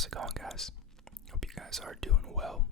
How's it going, guys? Hope you guys are doing well.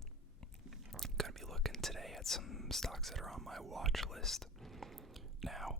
Gonna be looking today at some stocks that are on my watch list. Now,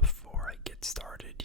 before I get started,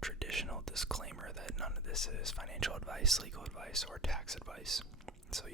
traditional disclaimer that none of this is financial advice, legal advice, or tax advice. So,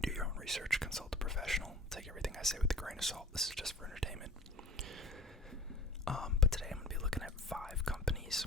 do your own research, consult a professional, take everything I say with a grain of salt. This is just for entertainment. But today I'm going to be looking at 5 companies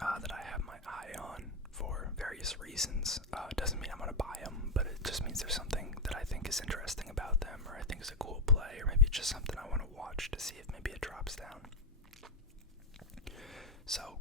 that I have my eye on for various reasons. It doesn't mean I'm going to buy them, but it just means there's something that I think is interesting about them, or I think is a cool play, or maybe it's just something I want to watch to see if maybe it drops down. So,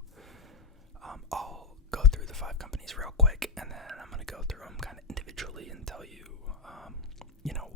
I'll go through the 5 companies real quick, and then I'm going to go through them kind of individually and tell you,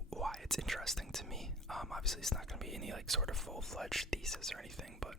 why it's interesting to me. Obviously, it's not going to be any sort of full-fledged thesis or anything, but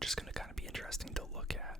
just going to kind of be interesting to look at.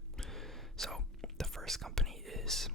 So, the first company is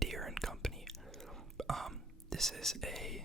Dividend Company. This is a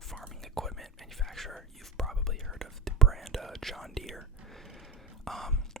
farming equipment manufacturer. You've probably heard of the brand John Deere.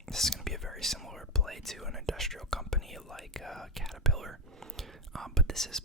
This is going to be a very similar play to an industrial company like Caterpillar, but this is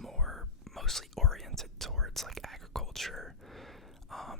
mostly oriented towards agriculture.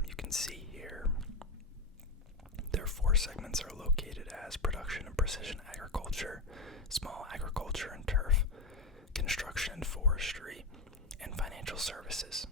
You can see here their 4 segments are located as production and precision agriculture, small agriculture and turf, construction and forestry, and financial services.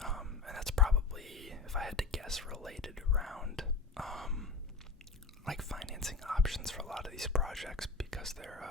And that's probably, if I had to guess, related around financing options for a lot of these projects because they're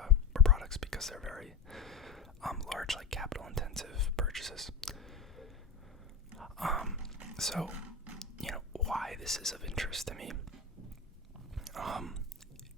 products because they're very large, capital intensive purchases. So why this is of interest to me.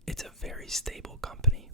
It's a very stable company.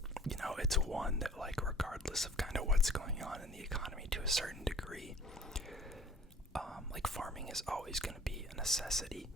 It's one that regardless of kind of what's going on in the economy to a certain degree, farming is always going to be a necessity.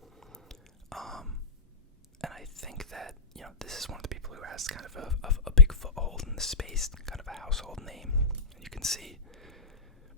And I think that, this is one of the people who has kind of a big foothold in the space, kind of a household name. And you can see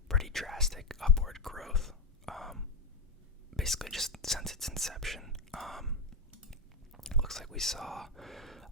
pretty drastic upward growth, basically just since its inception. Looks like we saw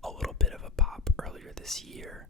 a little bit of a pop earlier this year.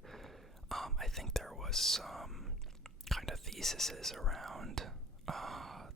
I think there was some kind of theses around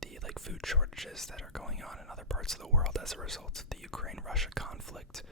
the food shortages that are going on in other parts of the world as a result of the Ukraine-Russia conflict.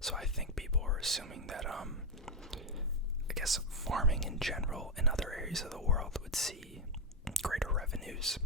So I think people were assuming that, I guess farming in general in other areas of the world would see greater revenues,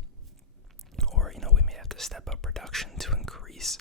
or we may have to step up production to increase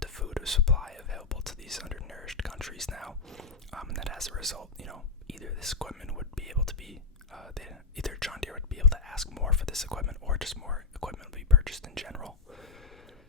the food supply available to these undernourished countries now, and that as a result, either this equipment would be able to be, either John Deere would be able to ask more for this equipment, or just more equipment would be purchased in general.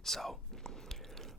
So,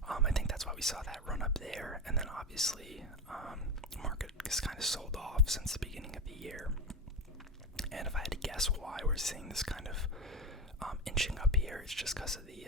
I think that's why we saw that run up there, and then obviously, the market has kind of sold off since the beginning of the year. And if I had to guess why we're seeing this kind of inching up here, it's just because of the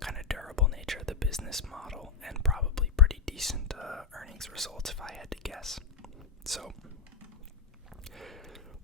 kind of durable nature of the business model and probably pretty decent earnings results if I had to guess. So,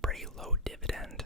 pretty low dividend.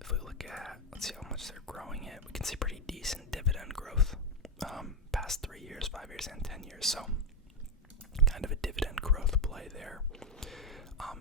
If we look at, let's see how much they're growing it, we can see pretty decent dividend growth past 3 years, 5 years, and 10 years. So, kind of a dividend growth play there.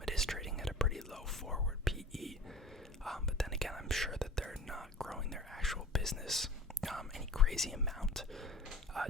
It is trading at a pretty low forward PE, but then again, I'm sure that they're not growing their actual business any crazy amount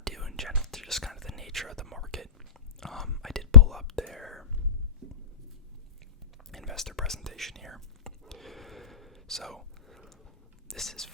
due in general to just kind of the nature of the market. I did pull up their investor presentation here. So this is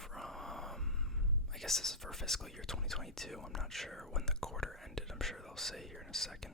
I guess this is for fiscal year 2022. I'm not sure when the quarter ended. I'm sure they'll say here in a second.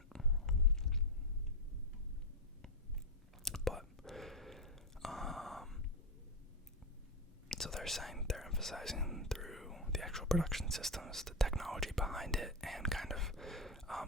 But, so they're saying they're emphasizing through the actual production systems, the technology behind it, and kind of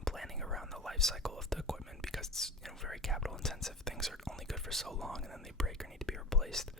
planning around the life cycle of the equipment because it's very capital intensive. Things are only good for so long and then they break or need to be replaced.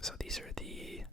So these are the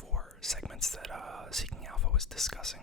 4 segments that Seeking Alpha was discussing.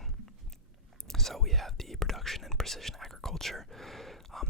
So we have the production and precision agriculture.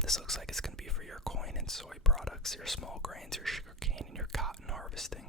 This looks like it's going to be for your corn and soy products, your small grains, your sugarcane, and your cotton harvesting.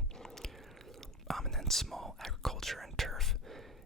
And then small agriculture and turf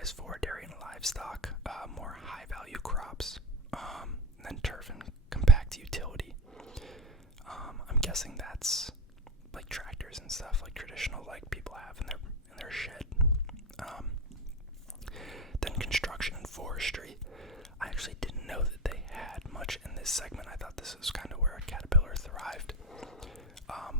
is for dairy and livestock, more high-value crops.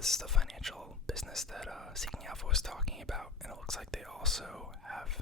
this is the financial business that Seeking Alpha was talking about, and it looks like they also have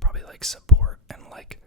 probably like support and like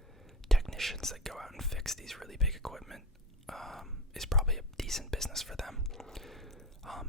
technicians that go out and fix these really big equipment. Is probably a decent business for them,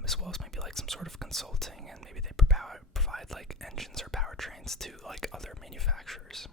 as well as maybe like some sort of consulting, and maybe they provide like engines or powertrains to like other manufacturers.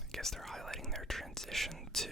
I guess they're highlighting their transition to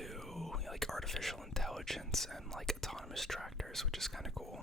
like artificial intelligence and like autonomous tractors, which is kind of cool.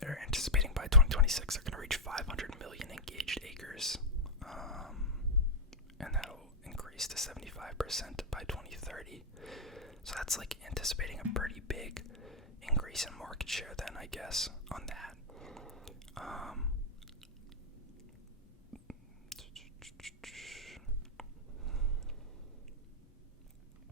They're anticipating by 2026 they're going to reach 500 million engaged acres, and that'll increase to 75% by 2030. So that's like anticipating a pretty big increase in market share then, I guess, on that.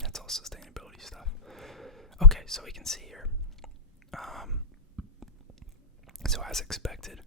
That's all sustainability stuff. Okay, so we can see here. So as expected,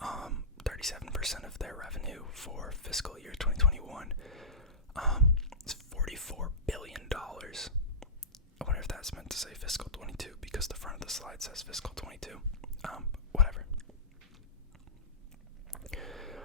37% of their revenue for fiscal year 2021 is $44 billion. I wonder if that's meant to say fiscal 22 because the front of the slide says fiscal 22. Whatever.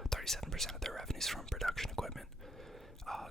37% of their revenue is from production equipment.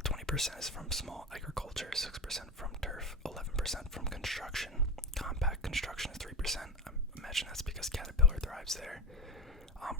20% is from small agriculture, 6% from turf, 11% from construction. Compact construction is 3%. I imagine that's because Caterpillar thrives there.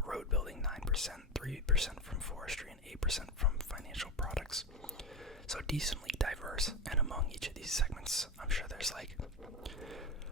Road building 9%, 3% from forestry, and 8% from financial products. So decently diverse, and among each of these segments, I'm sure there's like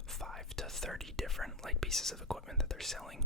5 to 30 different like pieces of equipment that they're selling.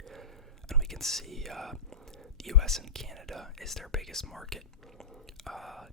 And we can see the US and Canada is their biggest market.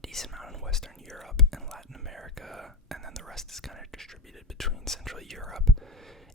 Decent amount in Western Europe and Latin America, and then the rest is kind of distributed between Central Europe,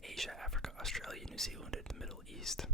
Asia, Africa, Australia, New Zealand, and the Middle East.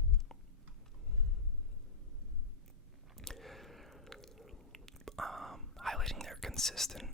Highlighting their consistent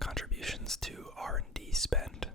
contributions to R&D spend.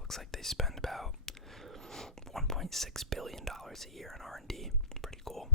Looks like they spend about $1.6 billion a year in R&D. Pretty cool.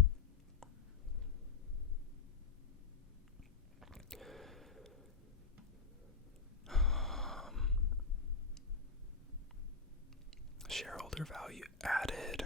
Shareholder value added.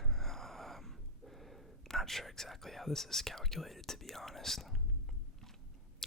Not sure exactly how this is calculated, to be honest.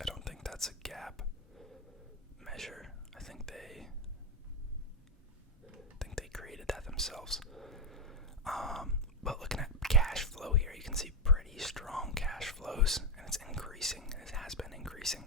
I don't think that's a gap measure. I think they created that themselves. But looking at cash flow here, you can see pretty strong cash flows, and it's increasing. It has been increasing.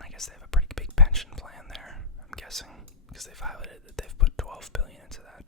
I guess they have a pretty big pension plan there, I'm guessing, because they've highlighted that they've put $12 billion into that.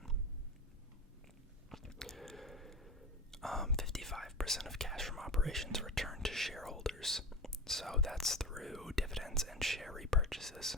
55% of cash from operations returned to shareholders. So that's through dividends and share repurchases.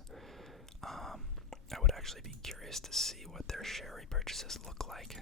I would actually be curious to see what their share repurchases look like.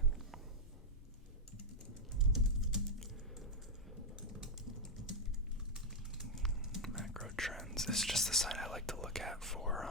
Macro trends. This is just the site I like to look at for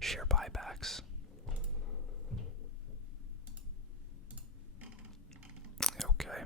share buybacks. Okay.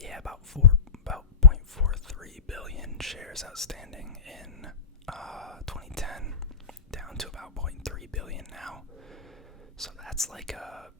Yeah, about 0.43 billion shares outstanding in 2010, down to about 0.3 billion now. So that's like a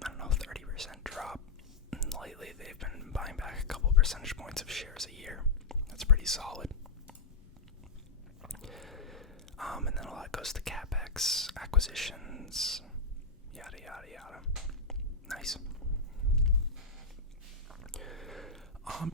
30% drop. And lately they've been buying back a couple percentage points of shares a year. That's pretty solid. And then a lot goes to CapEx, acquisitions, yada yada yada. Nice.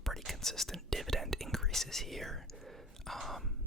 Pretty consistent dividend increases here.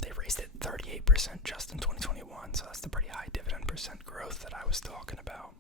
They raised it 38% just in 2021, so that's the pretty high dividend percent growth that I was talking about.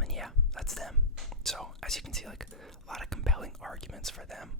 And yeah, that's them. So as you can see, like a lot of compelling arguments for them.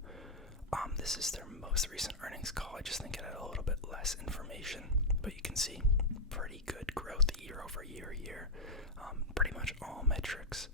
This is their most recent earnings call. I just think it had a little bit less information, but you can see pretty good growth year over year here. Pretty much all metrics.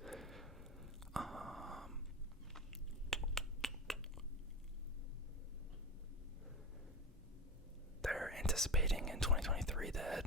anticipating in 2023 that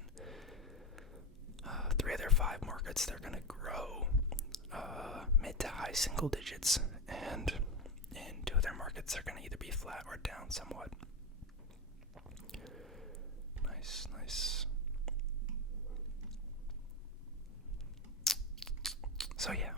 3 of their 5 markets, they're going to grow mid to high single digits, and in 2 of their markets, they're going to either be flat or down somewhat. Nice. So yeah,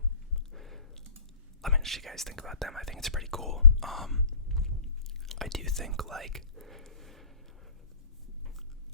let me know what you guys think about them. I think it's pretty cool. I do think like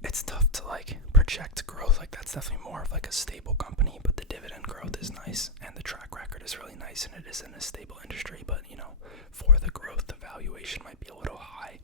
it's tough to like project growth. Like that's definitely more of like a stable company, but the dividend growth is nice and the track record is really nice, and it is in a stable industry. But you know, for the growth, the valuation might be a little high.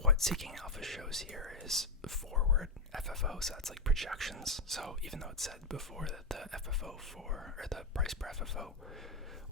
What Seeking Alpha shows here is forward FFO, so that's like projections. So even though it said before that the FFO or the price per FFO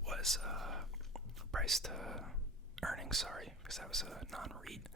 was price to earnings, because that was a non-REIT,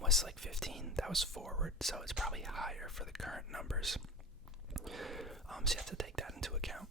was like 15. That was forward, so it's probably higher for the current numbers. So you have to take that into account.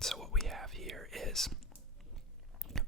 So what we have here is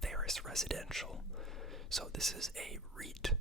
Veris Residential. So this is a REIT.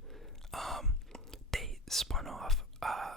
They spun off,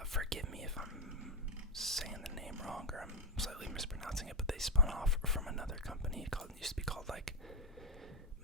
forgive me if I'm saying the name wrong or I'm slightly mispronouncing it, but they spun off from another company called, used to be called like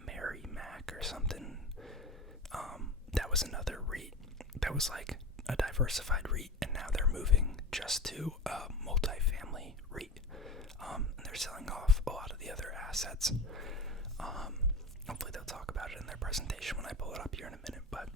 Mary Mac or something. That was another REIT. That was like a diversified REIT, and now they're moving just to a multifamily REIT. And they're selling off a lot of the other assets. Hopefully they'll talk about it in their presentation when I pull it up here in a minute, but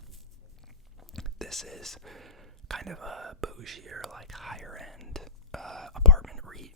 this is kind of a bougier, like higher end apartment REIT.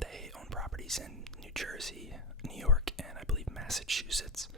They own properties in New Jersey, New York, and I believe Massachusetts.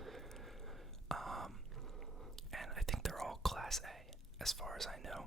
And I think they're all Class A as far as I know.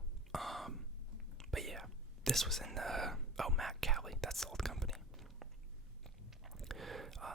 But yeah, this was in Matt Cali, that's the old company.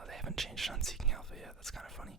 They haven't changed on Seeking Alpha yet. That's kind of funny.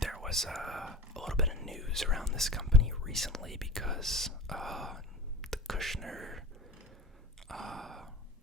There was a little bit of news around this company recently because the Kushner,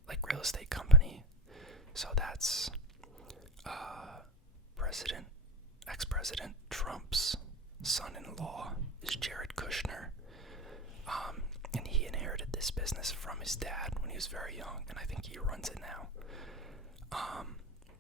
like real estate company. So that's ex-President Trump's son-in-law is Jared Kushner. And he inherited this business from his dad when he was very young, and I think he runs it now.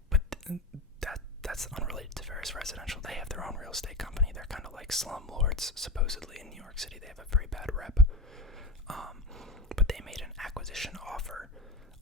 But that's unrelated to Veris Residential. They have their own real estate company. They're kind of like slumlords, supposedly, in New York City. They have a very bad rep. But they made an acquisition offer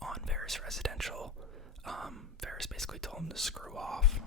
on Veris Residential. Veris basically told them to screw off.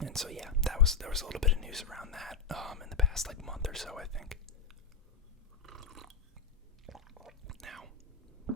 And so yeah, there was a little bit of news around that in the past like month or so, I think. Now,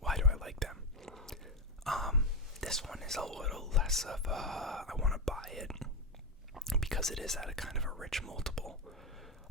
why do I like them? This one is a little less of I want to buy it because it is at a kind of a rich multiple.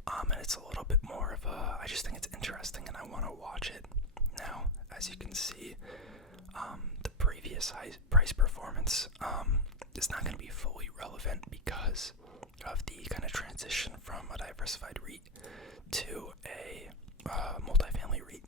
And it's a little bit more of I just think it's interesting and I want to watch it. Now, as you can see, the previous high price performance is not going to be fully relevant because of the kind of transition from a diversified REIT to a multifamily REIT.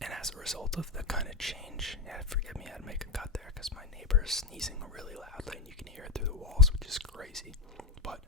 And as a result of the kind of change, forgive me, I had to make a cut there because my neighbor is sneezing really loudly and you can hear it through the walls, which is crazy. But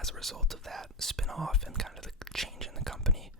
as a result of that spin-off and kind of the change in the company,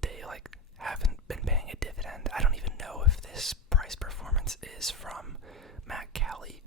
they like haven't been paying a dividend. I don't even know if this price performance is from Matt Cali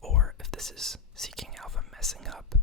or if this is Seeking Alpha messing up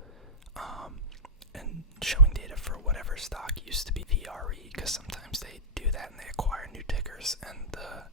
and showing data for whatever stock used to be VRE, because sometimes they do that and they acquire new tickers, and the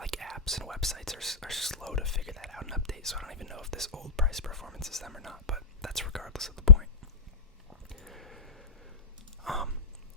like apps and websites are slow to figure that out and update, so I don't even know if this old price performance is them or not, but that's regardless of the point.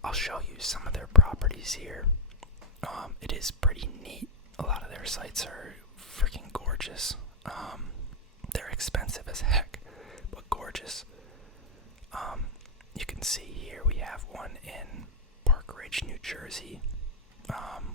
I'll show you some of their properties here. It is pretty neat. A lot of their sites are freaking gorgeous. They're expensive as heck, but gorgeous. You can see here we have one in Park Ridge, New Jersey.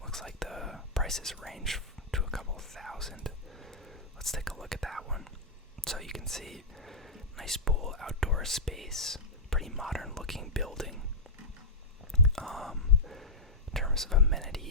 Looks like the prices range to a couple thousand. Let's take a look at that one. So you can see nice pool, outdoor space, pretty modern looking building.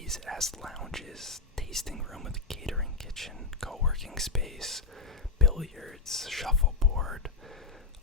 properties. It has lounges, tasting room with a catering kitchen, co-working space, billiards, shuffleboard,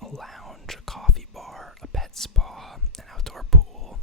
a lounge, a coffee bar, a pet spa, an outdoor pool,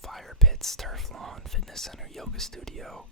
fire pits, turf lawn, fitness center, yoga studio,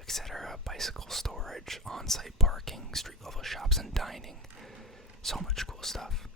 etc., bicycle storage, on-site parking, street-level shops and dining. So much cool stuff.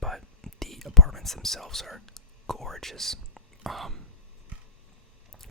But the apartments themselves are gorgeous.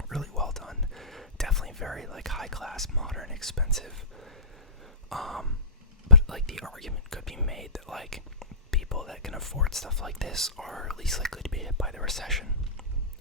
Really well done. Definitely very like high class, modern, expensive. But like the argument could be made that like people that can afford stuff like this are least likely to be hit by the recession.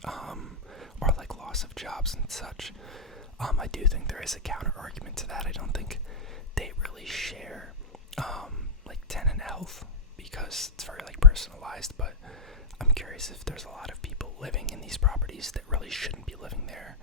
Or like loss of jobs and such. I do think there is a counter argument to that. I don't think they really share like tenant health because it's very like personalized, but I'm curious if there's a lot of people living in these properties that really shouldn't be living there.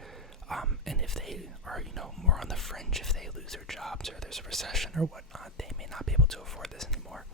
And if they are, more on the fringe, if they lose their jobs or there's a recession or whatnot, they may not be able to afford this anymore.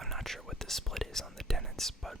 I'm not sure what the split is on the tenants, but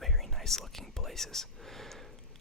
very nice looking places.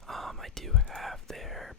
I do have their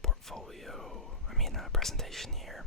presentation here.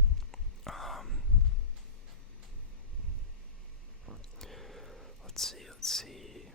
Let's see.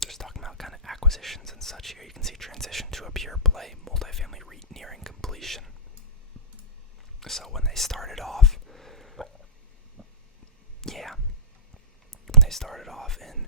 Just talking about kind of acquisitions and such here. You can see transition to a pure play multifamily REIT nearing completion. So when they started off, in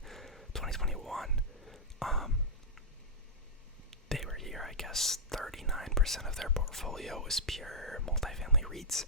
2021, they were here, I guess 39% of their portfolio was pure multifamily REITs,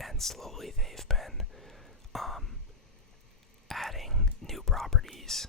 and slowly they've been adding new properties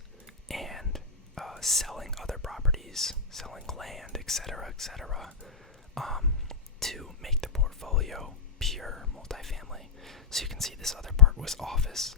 and selling other properties, selling land, etc., to make the portfolio pure multifamily. So you can see this other part was office,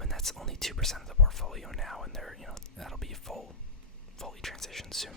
and that's only 2% of the portfolio now, and they're, that'll be fully transitioned soon.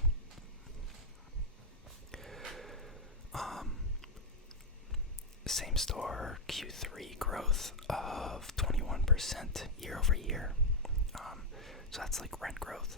Same store Q3 growth of 21% year over year. So that's like rent growth.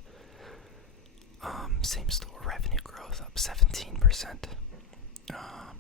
Same store revenue growth up 17%.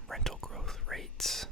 Rental growth rates,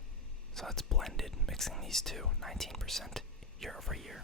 so that's blended, mixing these two, 19% year over year.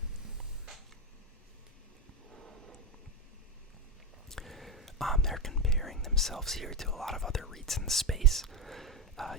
They're comparing themselves here to a lot of other REITs in the space.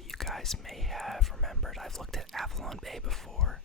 You guys may have remembered I've looked at Avalon Bay before.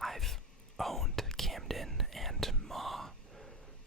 I've owned Camden and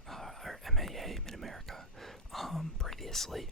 MAA, Mid-America, previously.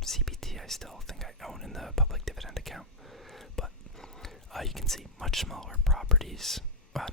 CPT I still think I own in the public dividend account. But you can see much smaller properties,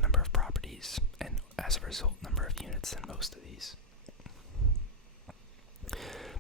number of properties, and as a result, number of units than most of these.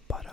But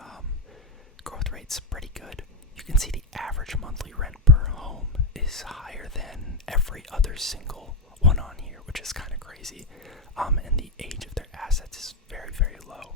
growth rate's pretty good. You can see the average monthly rent per home is higher than every other single one on here, which is kind of crazy. And the age of their assets is very, very low.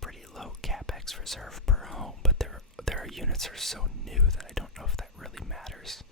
Pretty low CapEx reserve per home, but their units are so new that I don't know if that really matters.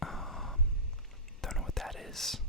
Don't know what that is.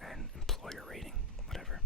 And employer rating, whatever.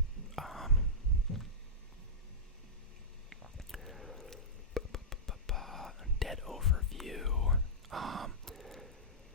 Debt overview.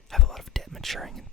Have a lot of debt maturing in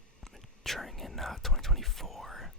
2024.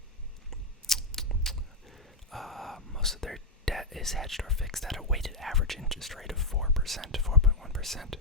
Most of their debt is hedged or fixed at a weighted average interest rate of 4%, 4.1%.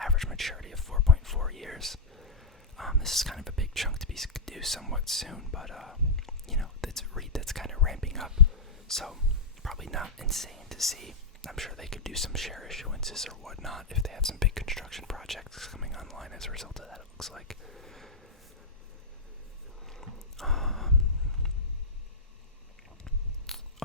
Average maturity of 4.4 years. This is kind of a big chunk to be due somewhat soon, but it's a REIT that's kind of ramping up, so probably not insane to see. I'm sure they could do some share issuances or whatnot if they have some big construction projects coming online as a result of that, it looks like.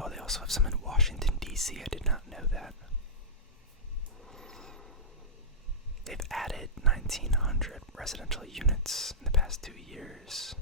They also have some in Washington, D.C. I did not know that. They've added 1,900 residential units in the past 2 years.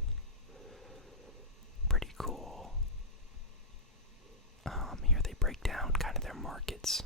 Pretty cool. Here they break down kind of their markets.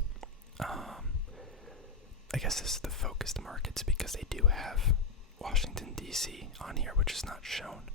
I guess this is the focused markets because they do have Washington, D.C. on here, which is not shown.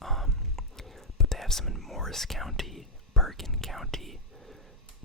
But have some in Morris County, Bergen County,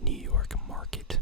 New York Market,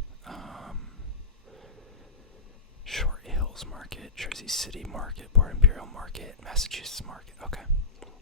Short Hills Market, Jersey City Market, Port Imperial Market, Massachusetts Market. Okay,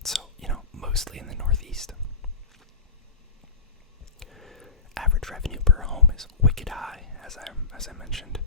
so, mostly in the Northeast. Average revenue per home is wicked high, as I mentioned.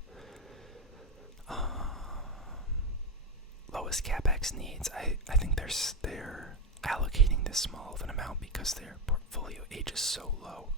Lowest capex needs. I think they're allocating this small of an amount because their portfolio age is so low.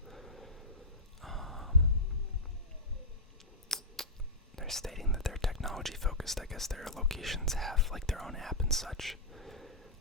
They're stating that they're technology focused. I guess their locations have like their own app and such.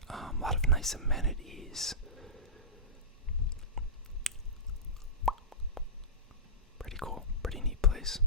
A lot of nice amenities. Pretty cool, pretty neat place.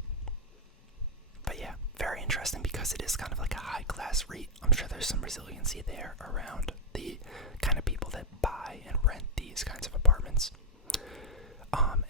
But yeah, very interesting because it is kind of like a high-class REIT. I'm sure there's some resiliency there around the kind of people that buy and rent these kinds of apartments.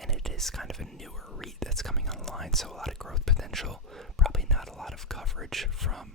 And it is kind of a newer REIT that's coming online, so a lot of growth potential. Probably not a lot of coverage from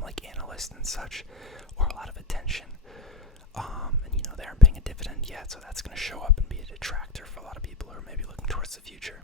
like analysts and such, or a lot of attention. And they aren't paying a dividend yet, so that's going to show up and be a detractor for a lot of people who are maybe looking towards the future.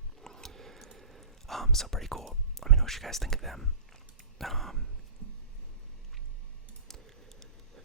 So pretty cool. Let me know what you guys think of them.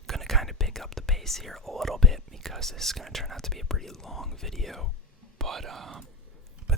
Gonna kind of pick up the pace here a little bit because this is gonna turn out to be a pretty long video. But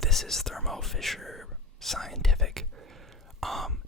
this is Thermo Fisher Scientific.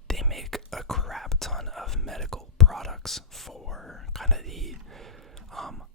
They make a crap ton of medical products for kind of the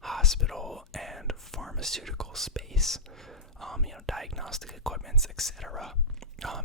hospital and pharmaceutical space. Diagnostic equipments, etc.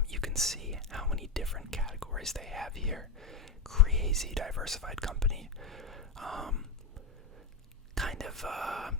You can see how many different categories they have here. Crazy diversified company. Kind of, I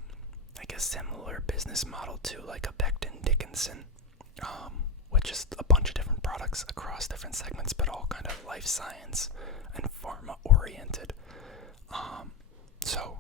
guess, similar business model to like a Becton Dickinson, with just a bunch of different products across different segments, but all kind of life science and pharma oriented. So,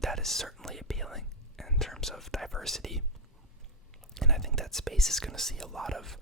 that is certainly appealing in terms of diversity. And I think that space is going to see a lot of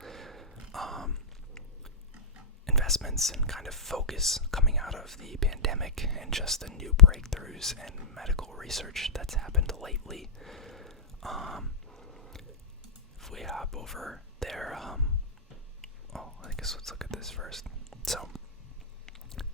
investments and kind of focus coming out of the pandemic and just the new breakthroughs and medical research that's happened lately. If we hop over there, I guess let's look at this first. So,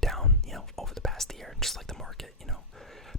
down, over the past year, just like the market,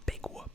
big whoop.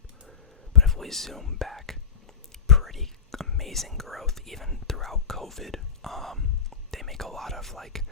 But if we zoom back, pretty amazing growth even throughout COVID. They make a lot of like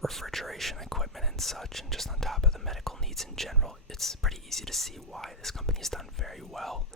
refrigeration equipment and such, and just on top of the medical needs in general, it's pretty easy to see why this company's done very well.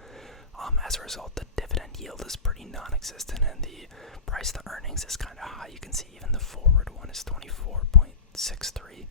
As a result, the dividend yield is pretty non-existent, and the price to earnings is kind of high. You can see even the forward one is 24.63.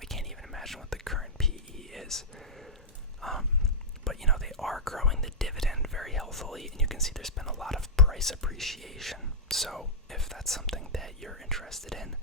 I can't even imagine what the current PE is. But they are growing the dividend very healthily, and you can see there's been a lot of price appreciation. So if that's something that you're interested in,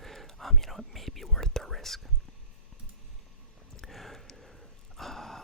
it may be worth the risk.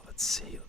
Let's see.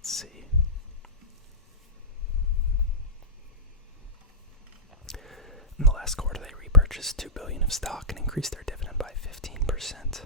In the last quarter, they repurchased $2 billion of stock and increased their dividend by 15%.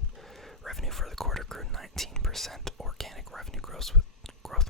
Revenue for the quarter grew 19%. Organic revenue growth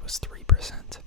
was 3%.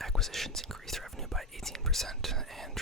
Acquisitions increased revenue by 18%, and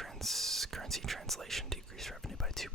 currency translation decreased revenue by 2%.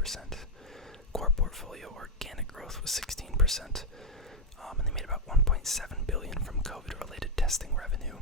Core portfolio organic growth was 16%, and they made about $1.7 billion from COVID-related testing revenue.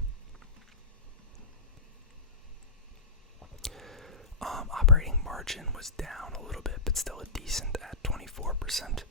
Operating margin was down a little bit, but still a decent at 24%.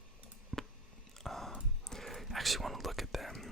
Actually want to look at them.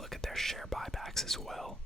Look at their share buybacks as well.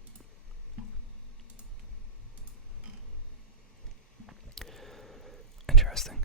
Interesting.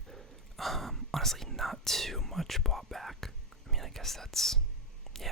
Honestly, not too much bought back. I mean, I guess that's,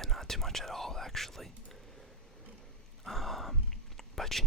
not too much at all, actually. But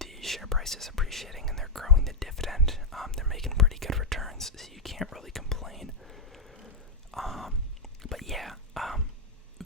the share price is appreciating and they're growing the dividend. They're making pretty good returns, so you can't really complain. But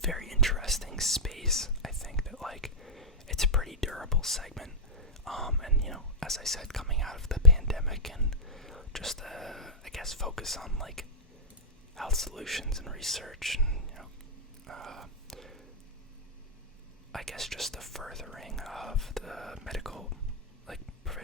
very interesting space. I think that it's a pretty durable segment. And as I said, coming out of the pandemic and just I guess focus on health solutions and research, and I guess just to further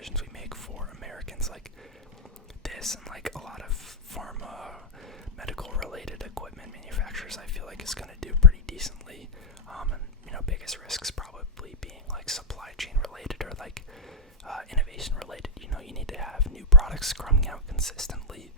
decisions we make for Americans, like this and like a lot of pharma, medical related equipment manufacturers, I feel like is going to do pretty decently. And biggest risks probably being like supply chain related or like innovation related. You need to have new products coming out consistently,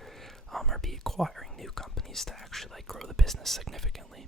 or be acquiring new companies to actually like grow the business significantly.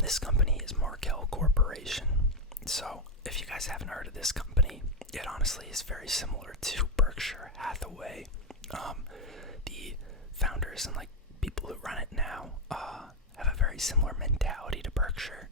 This company is Markel Corporation. So if you guys haven't heard of this company, it honestly is very similar to Berkshire Hathaway. The founders and like people who run it now have a very similar mentality to Berkshire.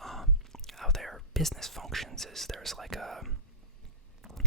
How their business functions is there's like a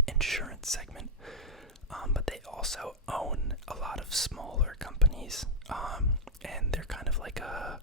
insurance segment, but they also own a lot of smaller companies, and they're kind of like a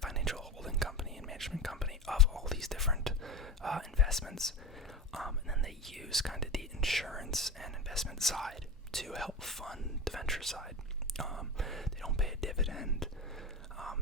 financial holding company and management company of all these different investments, and then they use kind of the insurance and investment side to help fund the venture side. They don't pay a dividend.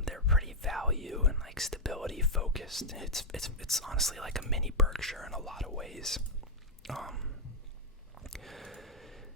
They're pretty value and like stability focused. It's honestly like a mini Berkshire in a lot of ways.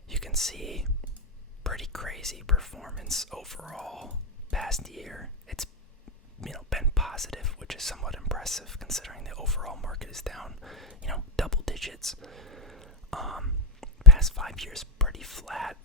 You can see pretty crazy performance overall past year. It's been positive, which is somewhat impressive considering the overall market is down double digits. Past 5 years pretty flat.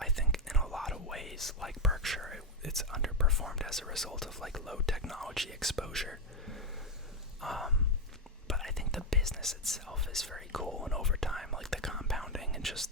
I think in a lot of ways, like Berkshire, it's underperformed as a result of like low technology exposure. But I think the business itself is very cool, and over time, like the compounding and just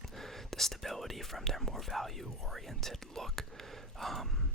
the stability from their more value-oriented look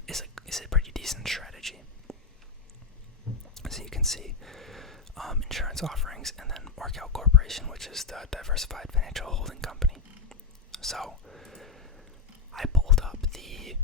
is a pretty decent strategy. So you can see insurance offerings, and then Markel Corporation, which is the diversified financial holding company. So I pulled up the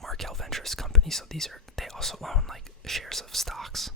Markel Ventures company. So they also own like shares of stocks,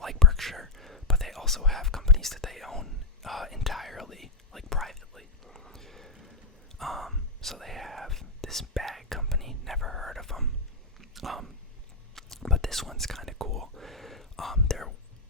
like Berkshire, but they also have companies that they own entirely, like privately. So they have this bag company, never heard of them, but this one's kind of cool.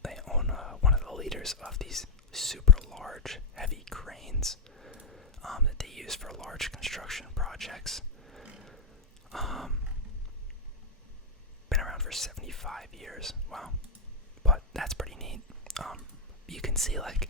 They own one of the leaders of these super large, heavy cranes that they use for large construction projects. Been around for 75 years. Wow. But that's pretty neat. You can see like,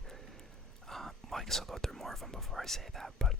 well, I guess I'll go through more of them before I say that, but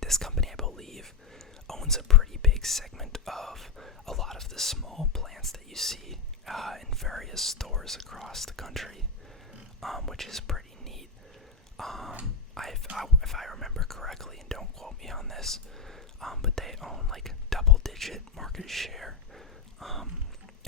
this company, I believe, owns a pretty big segment of a lot of the small plants that you see in various stores across the country, which is pretty neat. If I remember correctly, and don't quote me on this, but they own like double-digit market share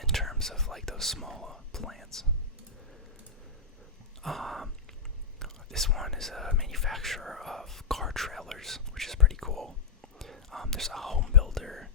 in terms of like those small plants. This one is a manufacturer of car trailers, which is pretty cool. There's a home builder,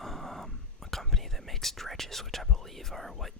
a company that makes dredges, which I believe are what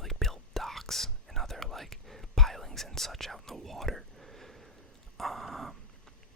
like build docks and other like pilings and such out in the water.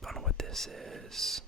Don't know what this is.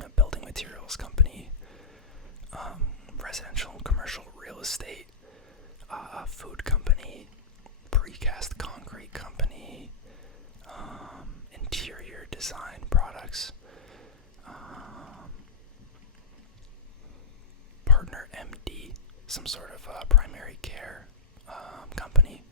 A building materials company, residential and commercial real estate, food company, precast concrete company, interior design products, Partner MD, some sort of primary care company,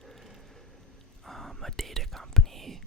a data company,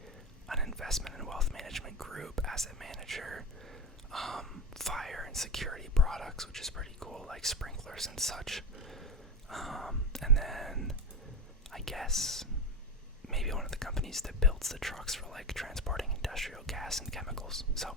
an investment and wealth management group, asset manager, fire and security products, which is pretty cool, like sprinklers and such. And then I guess maybe one of the companies that builds the trucks for like transporting industrial gas and chemicals. So,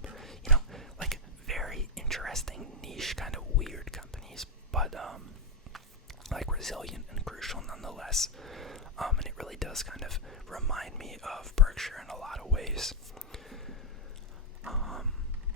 like very interesting, niche, kind of weird companies, but like resilient and crucial nonetheless. And it really does kind of remind me of Berkshire in a lot of ways.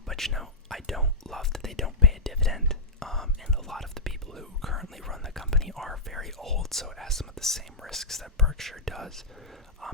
But I don't love that they don't pay a dividend. And a lot of the people who currently run the company are very old, so it has some of the same risks that Berkshire does,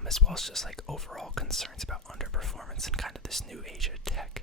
as well as just like overall concerns about underperformance and kind of this new age of tech,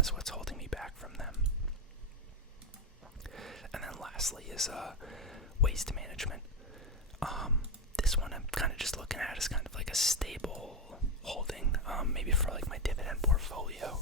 is what's holding me back from them. And then lastly is Waste Management. This one I'm kind of just looking at as kind of like a stable holding, maybe for like my dividend portfolio.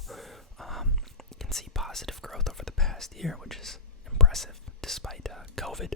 You can see positive growth over the past year, which is impressive despite COVID.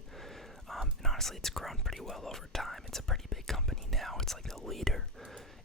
And honestly, it's grown pretty well over time. It's a pretty big company now. It's like the leader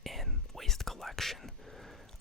in waste collection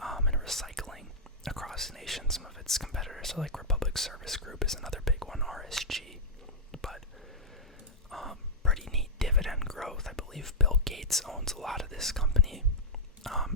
and recycling across the nation. Some of its competitors are like Republic Service Group is another big one, RSG. But pretty neat dividend growth. I believe Bill Gates owns a lot of this company.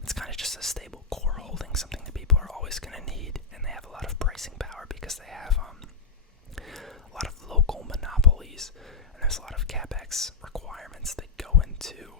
It's kind of just a stable core holding, something that people are always going to need, and they have a lot of pricing power because they have a lot of local monopolies, and there's a lot of CapEx requirements that go into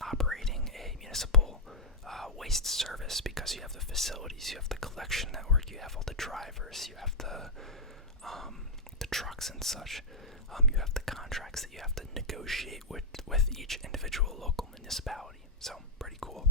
operating a municipal waste service, because you have the facilities, you have the collection network, you have all the drivers, you have the trucks and such. You have the contracts that you have to negotiate with each individual local municipality. So, pretty cool.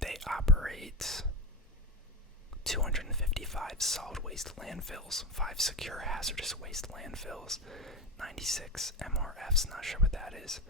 They operate 255 solid waste landfills, 5 secure hazardous waste landfills, 96 MRFs, not sure what that is,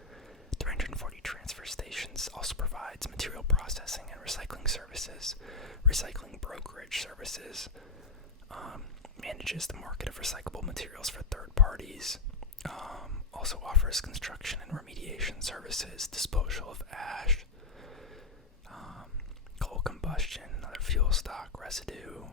340 transfer stations, also provides material processing and recycling services, recycling brokerage services, manages the market of recyclable materials for third parties, also offers construction and remediation services, disposal of ash, coal combustion, other fuel stock, residue,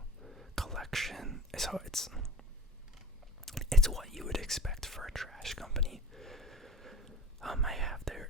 collection. So it's what you would expect for a trash company. I have their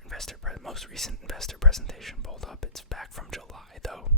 most recent investor presentation pulled up. It's back from July, though.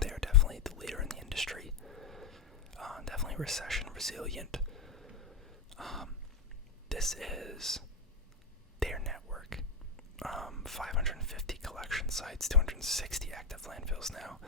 They are definitely the leader in the industry. Definitely recession resilient. This is their network. 550 collection sites, 260 active landfills now,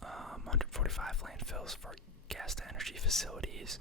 145 landfills for gas to energy facilities,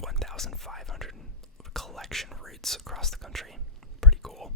1,500 collection routes across the country. Pretty cool.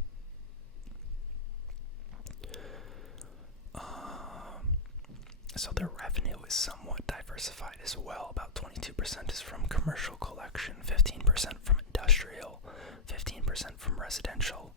So their revenue is somewhat diversified as well. About 22% is from commercial collection, 15% from industrial, 15% from residential,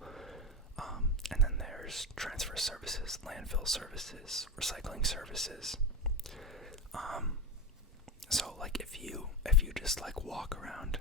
and then there's transfer services, landfill services, recycling services. So like if you just like walk around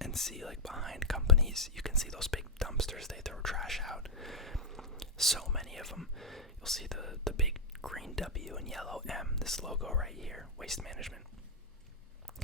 and see like behind companies, you can see those big dumpsters they throw trash out. So many of them. You'll see the big green W and yellow M, this logo right here, Waste Management.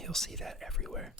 You'll see that everywhere.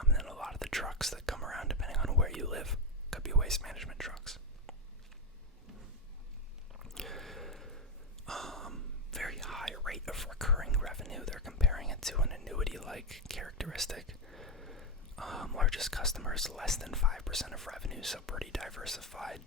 And then a lot of the trucks that come around, depending on where you live, could be Waste Management trucks. Very high rate of recurring revenue. They're comparing it to an annuity-like characteristic. Largest customers, less than 5% of revenue, so pretty diversified.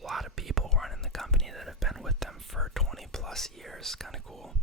A lot of people running the company that have been with them for 20 plus years. Kind of cool.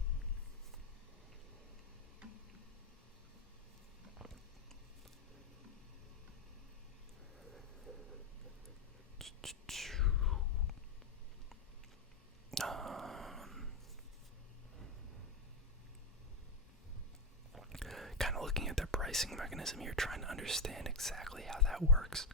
Kind of looking at their pricing mechanism here, trying to understand exactly how that works.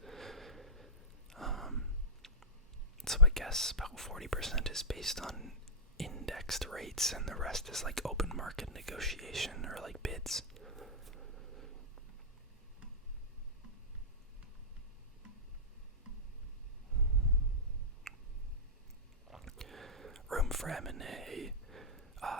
So I guess about 40% is based on indexed rates, and the rest is like open market negotiation or like bids. Room for M&A.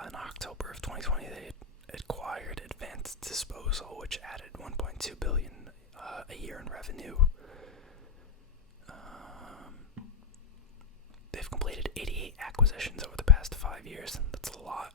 In October of 2020, they acquired Advanced Disposal, which added $1.2 billion a year in revenue. They've completed 88 acquisitions over the past 5 years. That's a lot.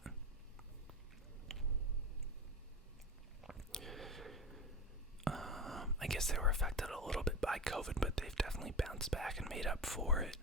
I guess they were affected a little bit by COVID, but they've definitely bounced back and made up for it.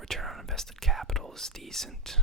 Return on invested capital is decent.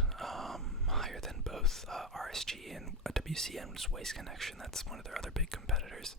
Higher than both RSG and WCN's Waste Connection. That's one of their other big competitors.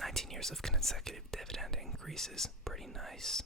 19 years of consecutive dividend increases. Pretty nice.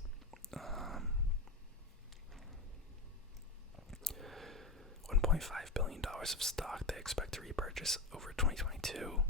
$1.5 billion of stock they expect to repurchase over 2022.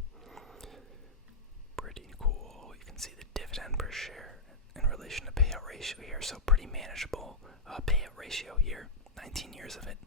Pretty cool. You can see the dividend per share in relation to payout ratio here, so pretty manageable payout ratio here. 19 years of it.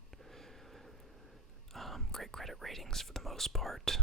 Great credit ratings for the most part.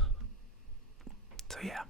So yeah,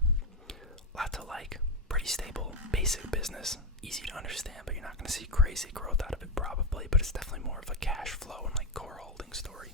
lot to like. Pretty stable, basic business. Easy to understand, but you're not going to see crazy growth out of it probably, but it's definitely more of a cash flow and like core holding story.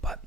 But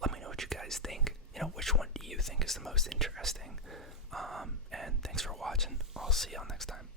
let me know what you guys think. Which one do you think is the most interesting? And thanks for watching. I'll see y'all next time.